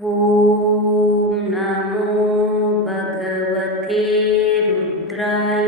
ॐ नमो भगवते रुद्राय।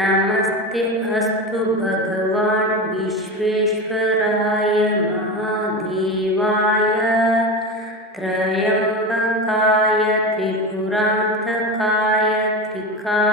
नमस्ते अस्तु भगवान् विश्वेश्वराय महादेवाय। त्रयम्बकाय त्रिपुरान्तकाय त्रिकालाग्निकालाय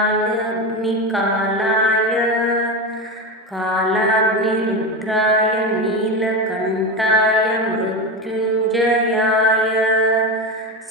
कालाग्निरुद्राय नीलकण्ठाय मृत्युञ्जयाय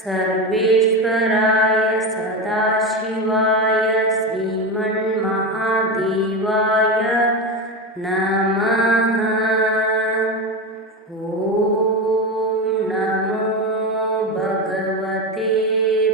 सर्वेश्वराय सदाशिवाय श्रीमन्महादेवाय नमः। ॐ नमो भगवते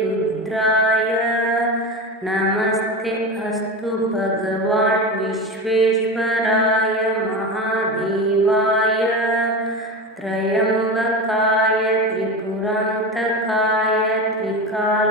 रुद्राय। नमस्ते अस्तु भगवान् विश्वेश्वराय महादेवाय। त्रयम्बकाय त्रिपुरान्तकाय त्रिकालाग्निकालाय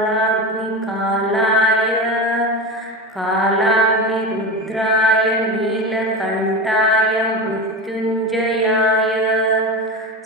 कालाग्निरुद्राय नीलकण्ठाय मृत्युञ्जयाय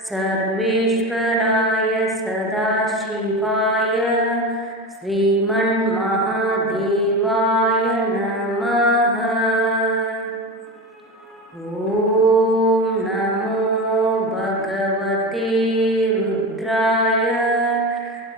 सर्वेश्वराय सदाशिवाय श्रीमन्महादेवाय नमः। ॐ नमो भगवते रुद्राय।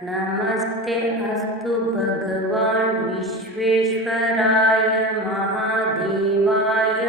नमस्ते अस्तु भगवान् विश्वेश्वराय महादेवाय।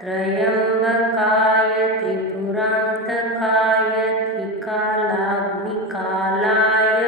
त्रयम्बकाय त्रिपुरान्तकाय त्रिकालाग्निकालाय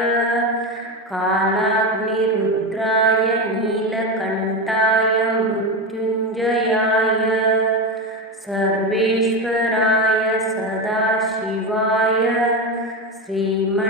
कालाग्निरुद्राय नीलकण्ठाय मृत्युञ्जयाय सर्वेश्वराय सदाशिवाय श्रीमन्महादेवाय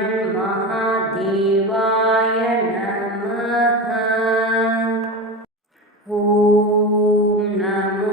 नमः। ॐ नमो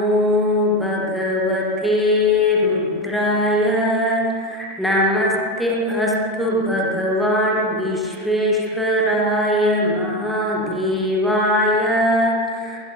भगवते रुद्राय। नमस्ते अस्तु भगवान् विश्वेश्वराय महादेवाय।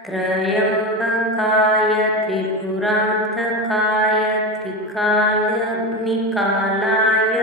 त्रयम्बकाय त्रिपुरान्तकाय त्रिकालाग्निकालाय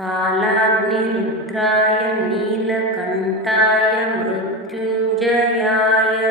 कालाग्निरुद्राय नीलकण्ठाय मृत्युञ्जयाय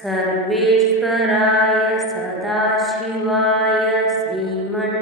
सर्वेश्वराय सदाशिवाय श्रीमन्महादेवाय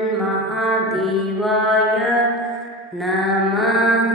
नमः।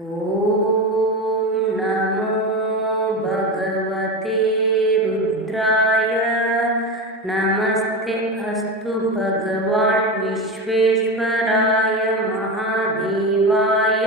ॐ नमो भगवते रुद्राय। नमस्ते अस्तु भगवान् विश्वेश्वराय महादेवाय।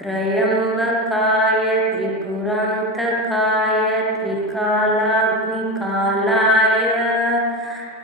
त्रयम्बकाय त्रिपुरान्तकाय त्रिकालाग्निकालाय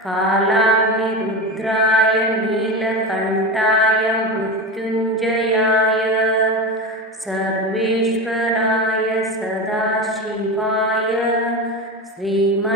कालाग्निरुद्राय नीलकण्ठाय मृत्युञ्जयाय सर्वेश्वराय सदाशिवाय श्रीमन्महादेवाय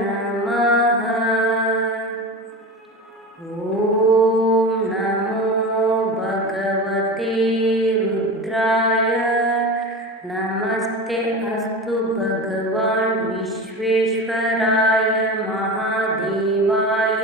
नमः। ॐ नमो भगवते रुद्राय। नमस्ते अस्तु भगवान् विश्वेश्वराय महादेवाय।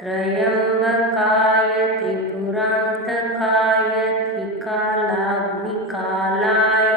त्रयम्बकाय त्रिपुरान्तकाय त्रिकालाग्निकालाय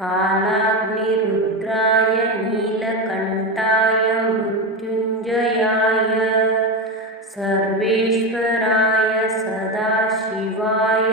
कालाग्निरुद्राय नीलकण्ठाय मृत्युञ्जयाय सर्वेश्वराय सदाशिवाय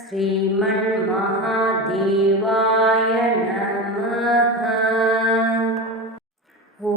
श्रीमन्महादेवाय नमः। ॐ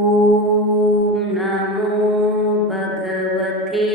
नमो भगवते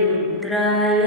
रुद्राय।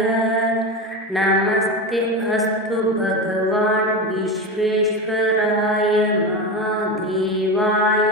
नमस्ते अस्तु भगवान् विश्वेश्वराय महादेवाय।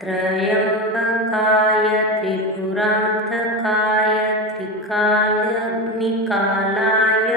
त्रयम्बकाय त्रिपुरान्तकाय त्रिकालाग्निकालाय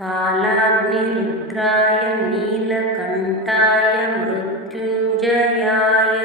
कालाग्निरुद्राय नीलकण्ठाय मृत्युञ्जयाय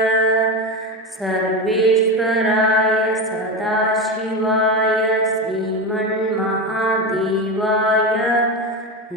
सर्वेश्वराय सदाशिवाय श्रीमन्महादेवाय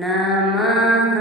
नमः।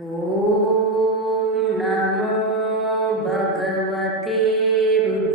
ॐ नमो भगवते रुद्राय।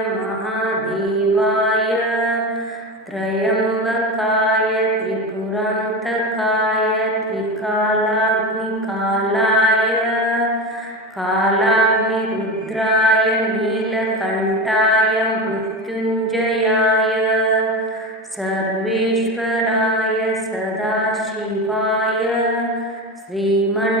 श्रीमन्महादेवाय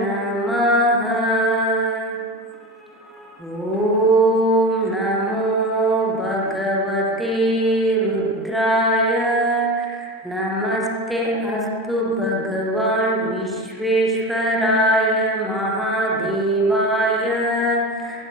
नमः। ॐ नमो भगवते रुद्राय। नमस्ते अस्तु भगवान् विश्वेश्वराय महादेवाय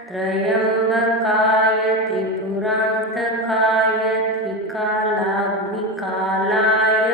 त्रयम्बकाय त्रिपुरान्तकाय त्रिकालाग्निकालाय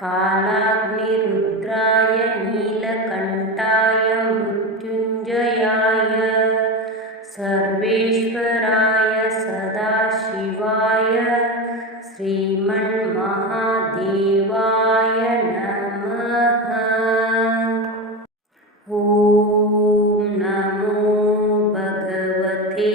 कालाग्निरुद्राय नीलकण्ठाय मृत्युञ्जयाय सर्वेश्वराय सदाशिवाय श्रीमन्महादेवाय नमः। ॐ नमो भगवते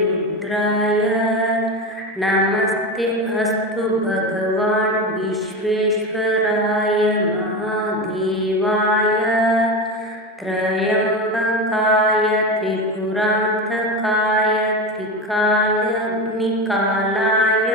रुद्राय। नमस्ते अस्तु भगवान् विश्वेश्वराय महादेवाय त्रयम्बकाय त्रिपुरान्तकाय त्रिकालाग्निकालाय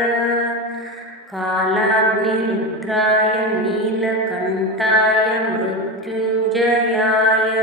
कालाग्निरुद्राय नीलकण्ठाय मृत्युञ्जयाय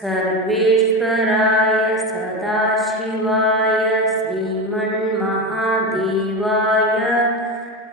सर्वेश्वराय सदाशिवाय श्रीमन्महादेवाय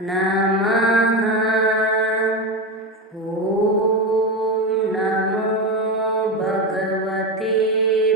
नमः। ॐ नमो भगवते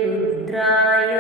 रुद्राय।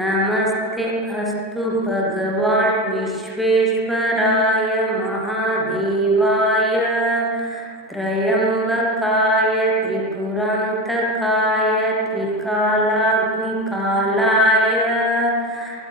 नमस्ते अस्तु भगवान् विश्वेश्वराय महादेवाय त्रयम्बकाय त्रिपुरान्तकाय त्रिकालाग्निकालाय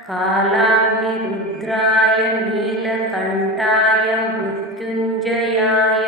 कालाग्निरुद्राय नीलकण्ठाय मृत्युञ्जयाय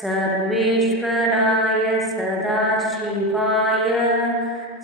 सर्वेश्वराय सदाशिवाय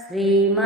श्रीमन्महादेवाय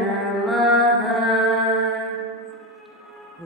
नमः। ॐ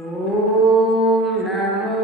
नमो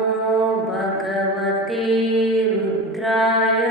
भगवते रुद्राय।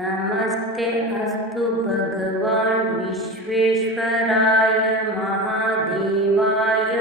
नमस्ते अस्तु भगवान् विश्वेश्वराय महादेवाय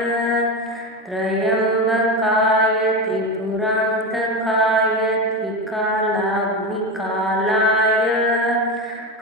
त्रयम्बकाय त्रिपुरान्तकाय त्रिकालाग्निकालाय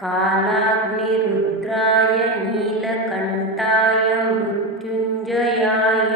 कालाग्निरुद्राय नीलकण्ठाय मृत्युञ्जयाय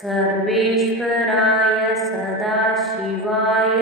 सर्वेश्वराय सदाशिवाय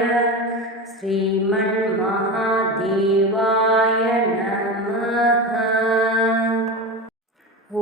श्रीमन्महादेवाय नमः। ॐ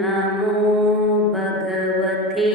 नमो भगवते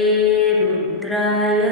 रुद्राय।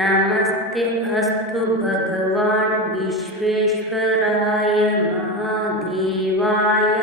नमस्ते अस्तु भगवान् विश्वेश्वराय महादेवाय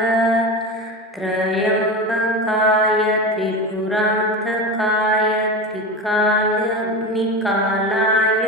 त्रयम्बकाय त्रिपुरान्तकाय त्रिकालाग्निकालाय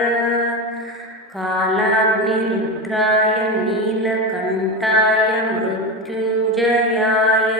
कालाग्निरुद्राय नीलकण्ठाय मृत्युञ्जयाय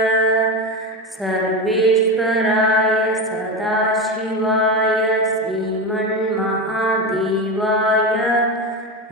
सर्वेश्वराय सदाशिवाय श्रीमन्महादेवाय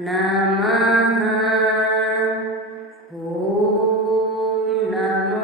नमः। ॐ नमो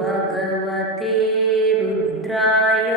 भगवते रुद्राय।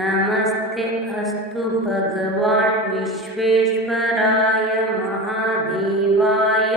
नमस्ते अस्तु भगवान् विश्वेश्वराय महादेवाय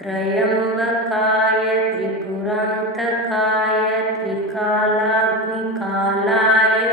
त्रयम्बकाय त्रिपुरान्तकाय त्रिकालाग्निकालाय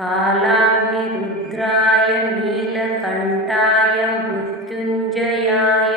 कालाग्निरुद्राय नीलकण्ठाय मृत्युञ्जयाय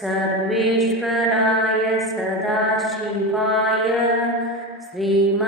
सर्वेश्वराय सदाशिवाय श्रीमन्महादेवाय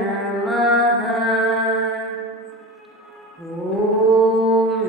नमः। ॐ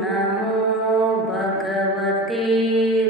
नमो भगवते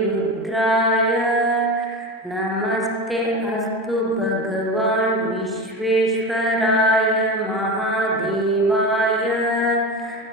रुद्राय। नमस्ते अस्तु भगवान् विश्वेश्वराय महादेवाय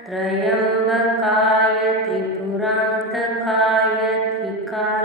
त्रयम्बकाय त्रिपुरान्तकाय त्रिकालाग्निकालाय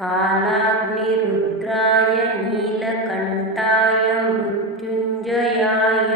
कालाग्निरुद्राय नीलकण्ठाय मृत्युञ्जयाय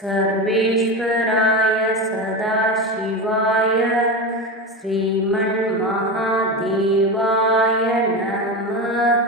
सर्वेश्वराय सदाशिवाय श्रीमन्महादेवाय नमः।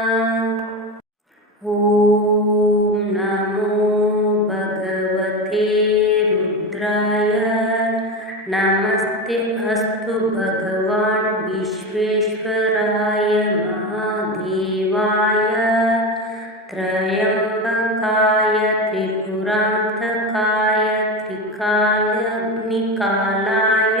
त्रयम्बकाय त्रिपुरान्तकाय त्रिकालाग्निकालाय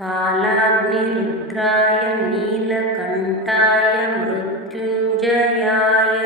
कालाग्निरुद्राय नीलकण्ठाय मृत्युञ्जयाय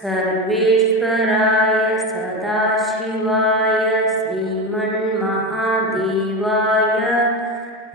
सर्वेश्वराय सदाशिवाय श्रीमन्महादेवाय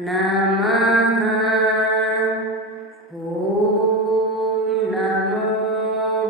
नमः। ॐ नमो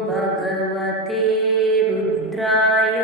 भगवते रुद्राय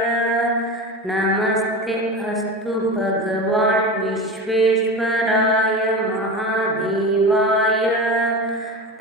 नमस्ते अस्तु भगवान् विश्वेश्वराय महादेवाय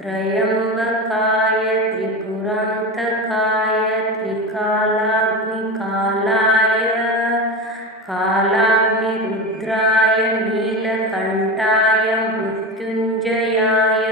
त्रयम्बकाय त्रिपुरान्तकाय त्रिकालाग्निकालाय कालाग्निरुद्राय नीलकण्ठाय मृत्युञ्जयाय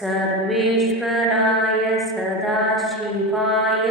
सर्वेश्वराय सदाशिवाय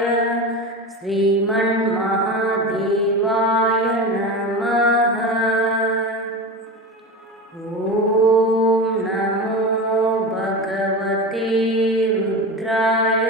श्रीमन्महादेवाय नमः। ॐ नमो भगवते रुद्राय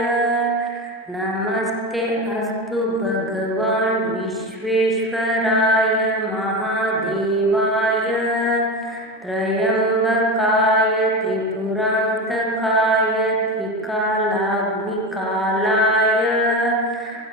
नमस्ते अस्तु भगवान् विश्वेश्वराय महादेवाय त्रयम्बकाय त्रिपुरान्तकाय त्रिकालाग्निकालाय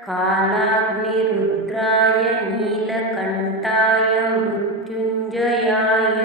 कालाग्निरुद्राय नीलकण्ठाय मृत्युञ्जयाय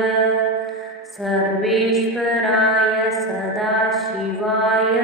सर्वेश्वराय सदाशिवाय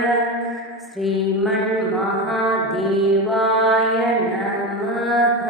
श्रीमन्महादेवाय नमः।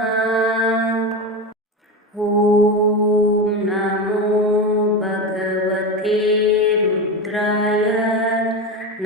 ॐ नमो भगवते रुद्राय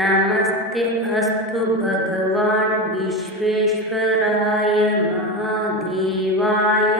नमस्ते अस्तु भगवान् विश्वेश्वराय महादेवाय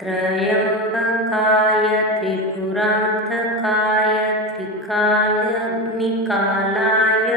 त्रयम्बकाय त्रिपुरान्तकाय त्रिकालाग्निकालाय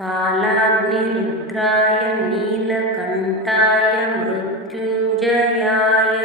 कालाग्निरुद्राय नीलकण्ठाय मृत्युञ्जयाय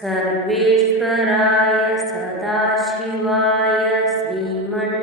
सर्वेश्वराय सदाशिवाय श्रीमन्महादेवाय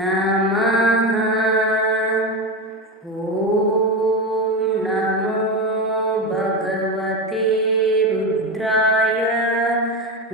नमः। ॐ नमो भगवते रुद्राय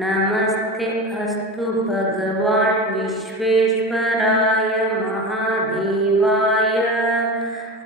नमस्ते अस्तु भगवान् विश्वेश्वराय महादेवाय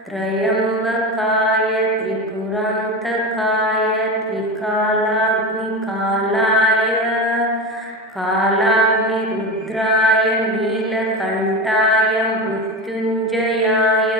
त्रयम्बकाय त्रिपुरान्तकाय त्रिकालाग्निकालाय कालाग्निरुद्राय नीलकण्ठाय मृत्युञ्जयाय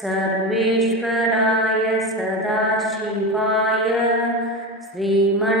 सर्वेश्वराय सदाशिवाय श्रीमन्महादेवाय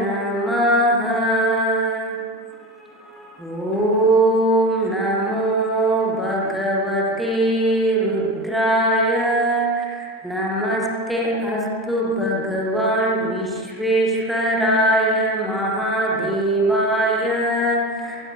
नमः। ॐ नमो भगवते रुद्राय नमस्ते अस्तु भगवान् विश्वेश्वराय महादेवाय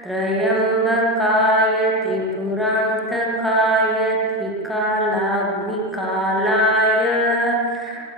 त्रयम्बकाय त्रिपुरान्तकाय त्रिकालाग्निकालाय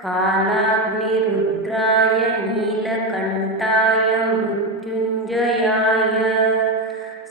कालाग्निरुद्राय नीलकण्ठाय मृत्युञ्जयाय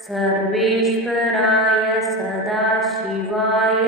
सर्वेश्वराय सदाशिवाय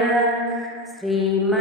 श्रीमन्महादेवाय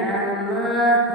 नमः।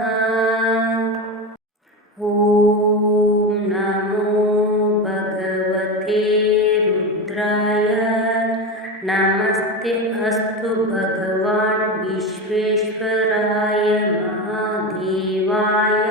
ॐ नमो भगवते रुद्राय नमस्ते अस्तु भगवान् विश्वेश्वराय महादेवाय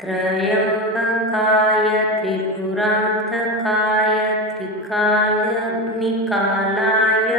त्रयम्बकाय त्रिपुरान्तकाय त्रिकालाग्निकालाय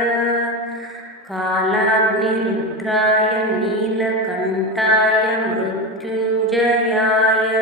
कालाग्निरुद्राय नीलकण्ठाय मृत्युञ्जयाय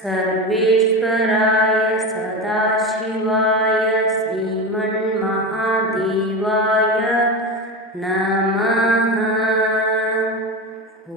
सर्वेश्वराय सदाशिवाय श्रीमन्महादेवाय नमः। ॐ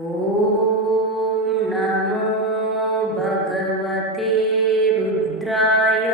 नमो भगवते रुद्राय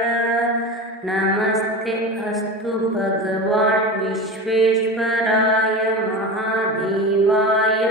नमस्ते अस्तु भगवान् विश्वेश्वराय महादेवाय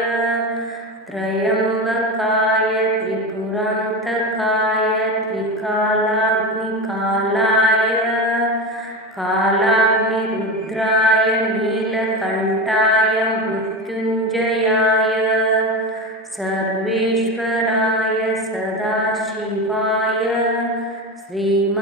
त्रयम्बकाय त्रिपुरान्तकाय त्रिकालाग्निकालाय कालाग्निरुद्राय नीलकण्ठाय मृत्युञ्जयाय सर्वेश्वराय सदाशिवाय श्रीमन्महादेवाय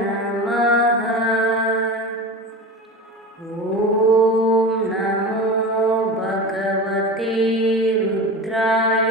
नमः। ॐ नमो भगवते रुद्राय।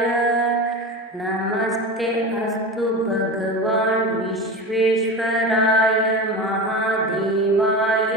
नमस्ते अस्तु भगवान् विश्वेश्वराय महादेवाय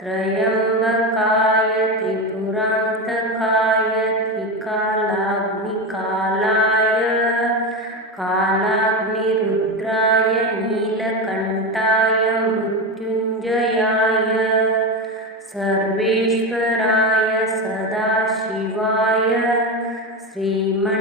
त्रयम्बकाय त्रिपुरान्तकाय त्रिकालाग्निकालाय कालाग्निरुद्राय नीलकण्ठाय मृत्युञ्जयाय सर्वेश्वराय सदाशिवाय श्रीमन्महादेवाय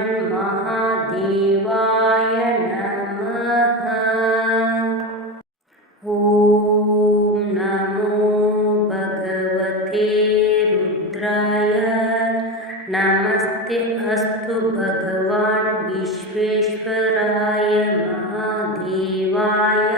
नमः। ॐ नमो भगवते रुद्राय। नमस्ते अस्तु भगवान् विश्वेश्वराय महादेवाय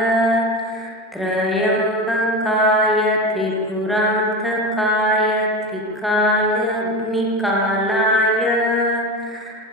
त्रयम्बकाय त्रिपुरान्तकाय त्रिकालाग्निकालाय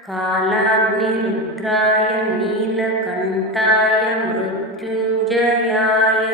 कालाग्निरुद्राय नीलकण्ठाय मृत्युञ्जयाय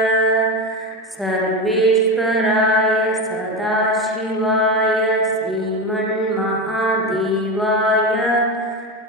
सर्वेश्वराय सदाशिवाय श्रीमन्महादेवाय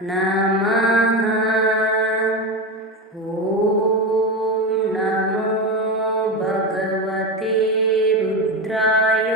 नमः। ॐ नमो भगवते रुद्राय।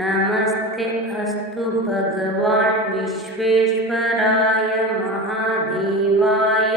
नमस्ते अस्तु भगवान् विश्वेश्वराय महादेवाय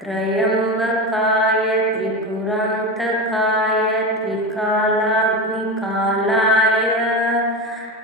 त्रयम्बकाय त्रिपुरान्तकाय त्रिकालाग्निकालाय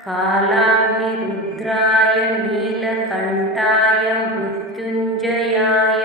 कालाग्निरुद्राय नीलकण्ठाय मृत्युञ्जयाय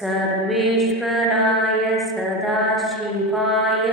सर्वेश्वराय सदाशिवाय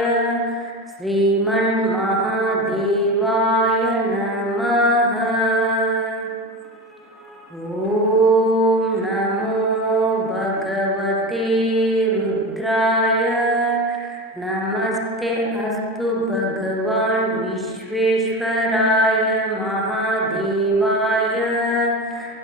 श्रीमन्महादेवाय नमः। ॐ नमो भगवते रुद्राय। नमस्ते अस्तु भगवान् विश्वेश्वराय महादेवाय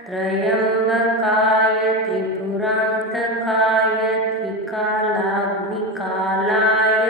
त्रयम्बकाय त्रिपुरान्तकाय त्रिकालाग्निकालाय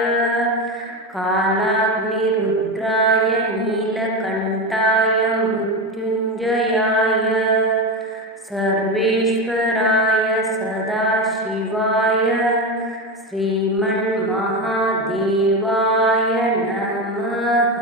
कालाग्निरुद्राय नीलकण्ठाय मृत्युञ्जयाय सर्वेश्वराय सदाशिवाय श्रीमन्महादेवाय नमः।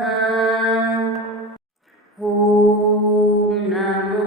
ॐ नमो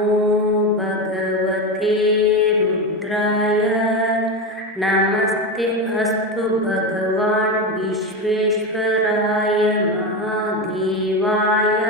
भगवते रुद्राय। नमस्ते अस्तु भगवान् विश्वेश्वराय महादेवाय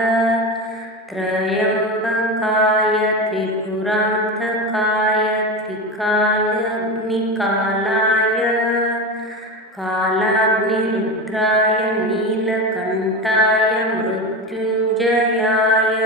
त्रयम्बकाय त्रिपुरान्तकाय त्रिकालाग्निकालाय कालाग्निरुद्राय नीलकण्ठाय मृत्युञ्जयाय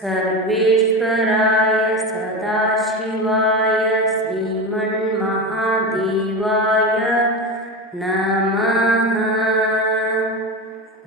सर्वेश्वराय सदाशिवाय श्रीमन्महादेवाय नमः।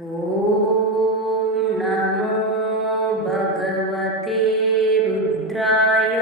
ॐ नमो भगवते रुद्राय।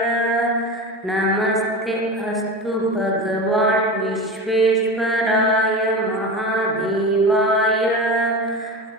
नमस्ते अस्तु भगवान् विश्वेश्वराय महादेवाय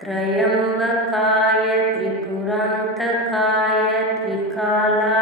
त्रयम्बकाय त्रिपुरान्तकाय त्रिकालाग्निकालाय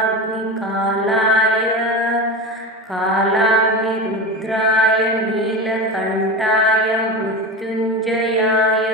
कालाग्निरुद्राय नीलकण्ठाय मृत्युञ्जयाय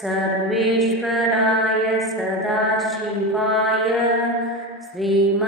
सर्वेश्वराय सदाशिवाय श्रीमन्महादेवाय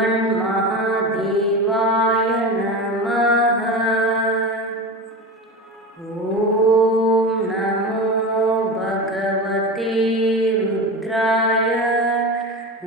नमः। ॐ नमो भगवते रुद्राय।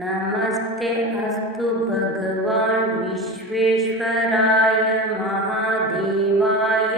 नमस्ते अस्तु भगवान् विश्वेश्वराय महादेवाय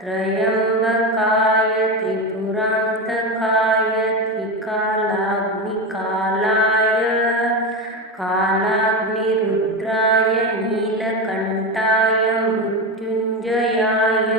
त्रयम्बकाय त्रिपुरान्तकाय त्रिकालाग्निकालाय काला कालाग्निरुद्राय नीलकण्ठाय मृत्युञ्जयाय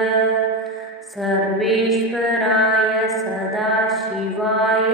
सर्वेश्वराय सदाशिवाय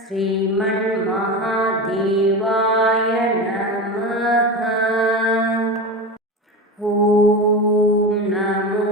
श्रीमन्महादेवाय नमः। ॐ नमो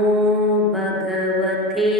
भगवते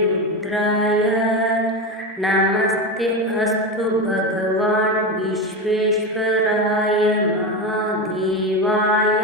रुद्राय। नमस्ते अस्तु भगवान् विश्वेश्वराय महादेवाय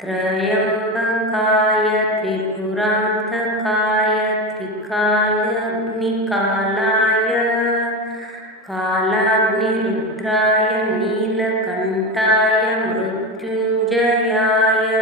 त्रयम्बकाय त्रिपुरान्तकाय त्रिकालाग्निकालाय कालाग्निरुद्राय नीलकण्ठाय मृत्युञ्जयाय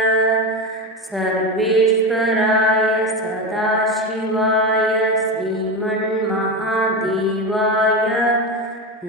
सर्वेश्वराय सदाशिवाय श्रीमन्महादेवाय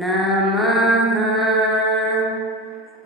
नमः।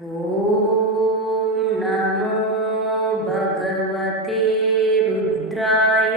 ॐ नमो भगवते रुद्राय।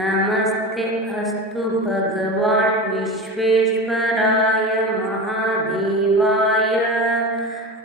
नमस्ते अस्तु भगवान् विश्वेश्वराय महादेवाय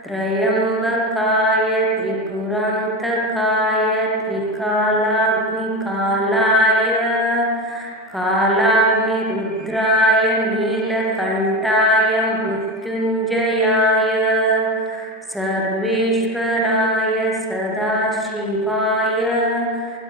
त्रयम्बकाय त्रिपुरान्तकाय त्रिकालाग्निकालाय कालाग्निरुद्राय नीलकण्ठाय मृत्युञ्जयाय सर्वेश्वराय सदाशिवाय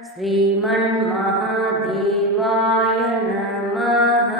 श्रीमन्महादेवाय नमः।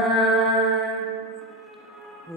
ॐ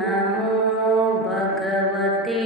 नमो भगवते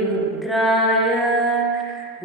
रुद्राय।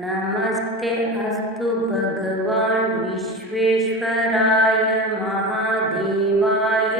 नमस्ते अस्तु भगवान् विश्वेश्वराय महादेवाय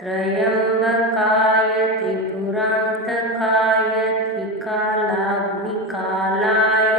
त्रयम्बकाय त्रिपुरान्तकाय त्रिकालाग्निकालाय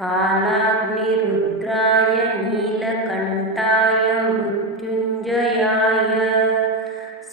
कालाग्निरुद्राय नीलकण्ठाय मृत्युञ्जयाय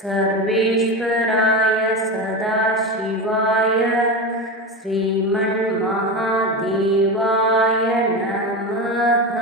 सर्वेश्वराय सदाशिवाय श्रीमन्महादेवाय नमः।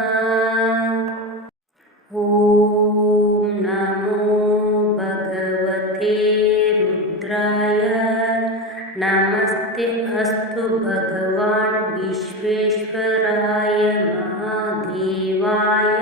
ॐ नमो भगवते रुद्राय। नमस्ते अस्तु भगवान् विश्वेश्वराय महादेवाय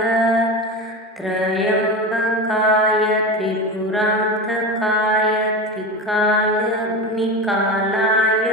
त्रयम्बकाय त्रिपुरान्तकाय त्रिकालाग्निकालाय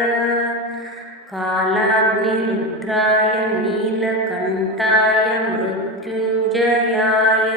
कालाग्निरुद्राय नीलकण्ठाय मृत्युञ्जयाय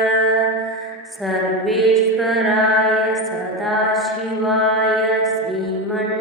सर्वेश्वराय सदाशिवाय श्रीमन्महादेवाय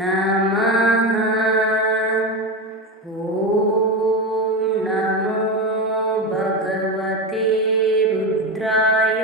नमः। ॐ नमो भगवते रुद्राय।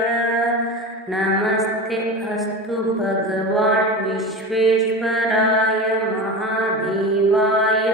नमस्ते अस्तु भगवान् विश्वेश्वराय महादेवाय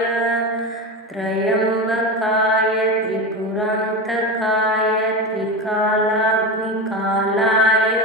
त्रयम्बकाय त्रिपुरान्तकाय त्रिकालाग्निकालाय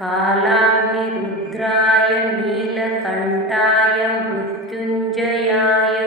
कालाग्निरुद्राय नीलकण्ठाय मृत्युञ्जयाय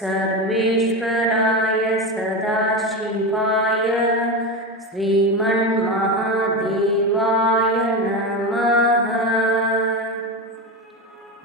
सर्वेश्वराय सदाशिवाय श्रीमन्महादेवाय नमः।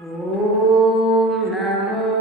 ॐ नमो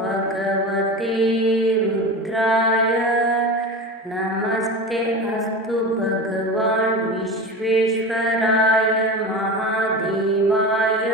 भगवते रुद्राय। नमस्ते अस्तु भगवान् विश्वेश्वराय महादेवाय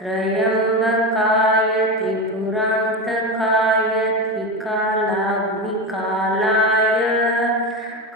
त्रयम्बकाय त्रिपुरान्तकाय त्रिकालाग्निकालाय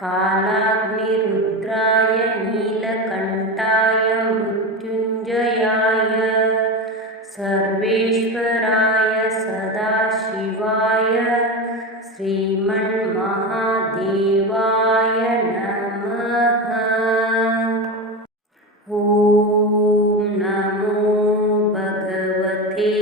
कालाग्निरुद्राय नीलकण्ठाय मृत्युञ्जयाय सर्वेश्वराय सदाशिवाय श्रीमन्महादेवाय नमः। ॐ नमो भगवते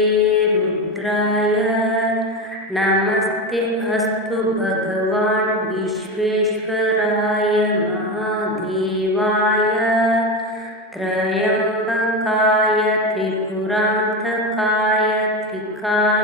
रुद्राय। नमस्ते अस्तु भगवान् विश्वेश्वराय महादेवाय त्रयम्बकाय त्रिपुरान्तकाय त्रिकालाग्निकालाय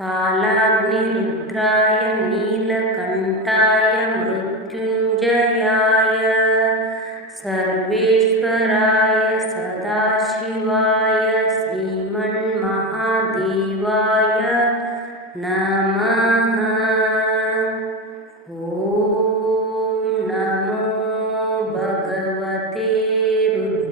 कालाग्निरुद्राय नीलकण्ठाय मृत्युञ्जयाय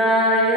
रुद्राय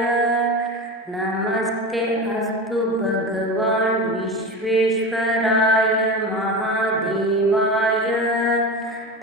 नमस्ते अस्तु भगवान् विश्वेश्वराय महादेवाय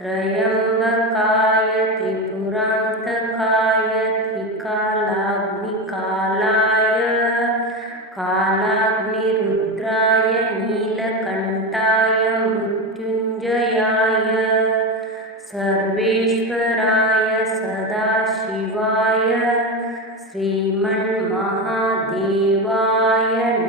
त्रयम्बकाय त्रिपुरान्तकाय त्रिकालाग्निकालाय कालाग्निरुद्राय नीलकण्ठाय मृत्युञ्जयाय सर्वेश्वराय सदाशिवाय श्रीमन्महादेवाय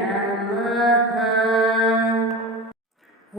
नमः। ॐ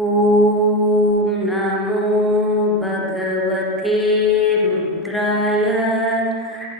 नमो भगवते रुद्राय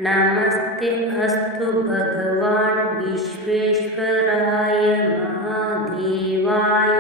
नमस्ते अस्तु भगवान् विश्वेश्वराय महादेवाय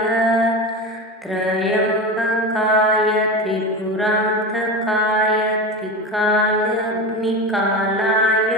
त्रयम्बकाय त्रिपुरान्तकाय त्रिकालाग्निकालाय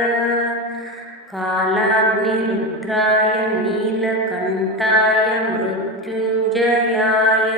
कालाग्निरुद्राय नीलकण्ठाय मृत्युञ्जयाय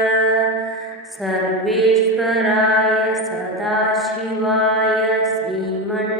सर्वेश्वराय सदाशिवाय श्रीमन्महादेवाय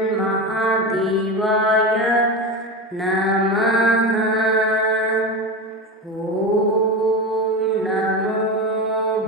नमः। ॐ नमो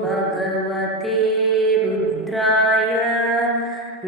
भगवते रुद्राय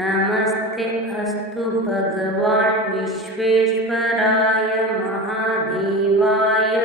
नमस्ते अस्तु भगवान् विश्वेश्वराय महादेवाय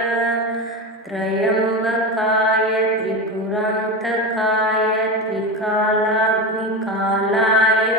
त्रयम्बकाय त्रिपुरान्तकाय त्रिकालाग्निकालाय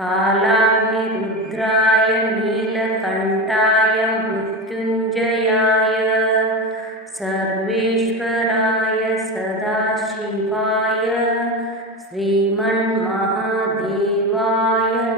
कालाग्निरुद्राय नीलकण्ठाय मृत्युञ्जयाय सर्वेश्वराय सदाशिवाय श्रीमन्महादेवाय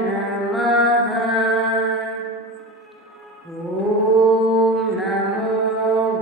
नमः। ॐ नमो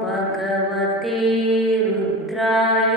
भगवते रुद्राय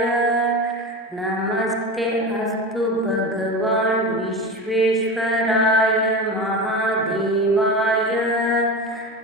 नमस्ते अस्तु भगवान् विश्वेश्वराय महादेवाय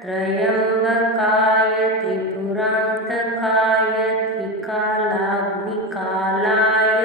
त्रयम्बकाय त्रिपुरान्तकाय त्रिकालाग्निकालाय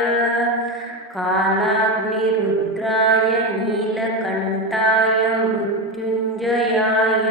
कालाग्निरुद्राय नीलकण्ठाय मृत्युञ्जयाय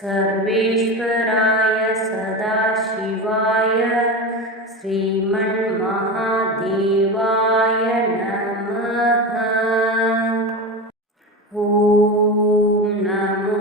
सर्वेश्वराय सदाशिवाय श्रीमन्महादेवाय नमः। ॐ नमो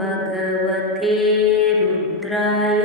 भगवते रुद्राय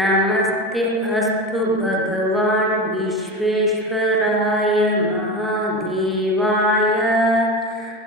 नमस्ते अस्तु भगवान् विश्वेश्वराय महादेवाय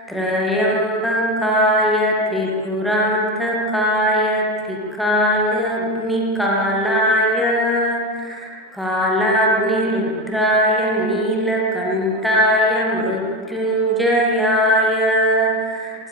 त्रयम्बकाय त्रिपुरान्तकाय त्रिकालाग्निकालाय कालाग्निरुद्राय नीलकण्ठाय मृत्युञ्जयाय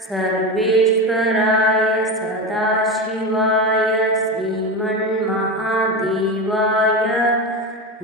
सर्वेश्वराय सदाशिवाय श्रीमन्महादेवाय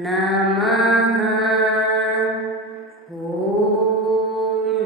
नमः। ॐ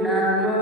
नमो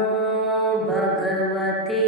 भगवते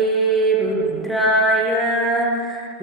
रुद्राय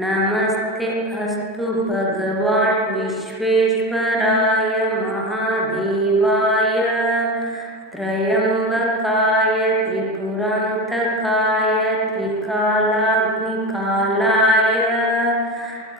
नमस्ते अस्तु भगवान् विश्वेश्वराय महादेवाय त्रयम्बकाय त्रिपुरान्तकाय त्रिकालाग्निकालाय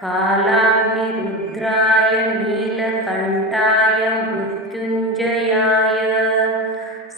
कालाग्निरुद्राय नीलकण्ठाय मृत्युञ्जयाय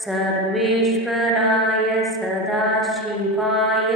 सर्वेश्वराय सदाशिवाय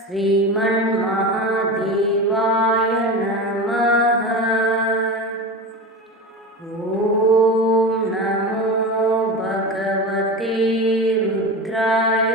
श्रीमन्महादेवाय नमः। ॐ नमो भगवते रुद्राय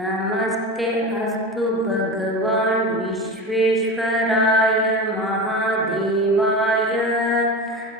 नमस्ते अस्तु भगवान् विश्वेश्वराय महादेवाय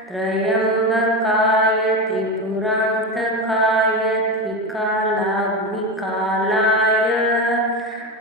त्रयम्बकाय त्रिपुरान्तकाय त्रिकालाग्निकालाय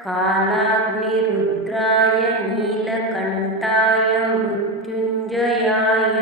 कालाग्निरुद्राय नीलकण्ठाय मृत्युञ्जयाय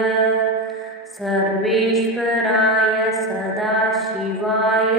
सर्वेश्वराय सदाशिवाय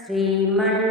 श्रीमन्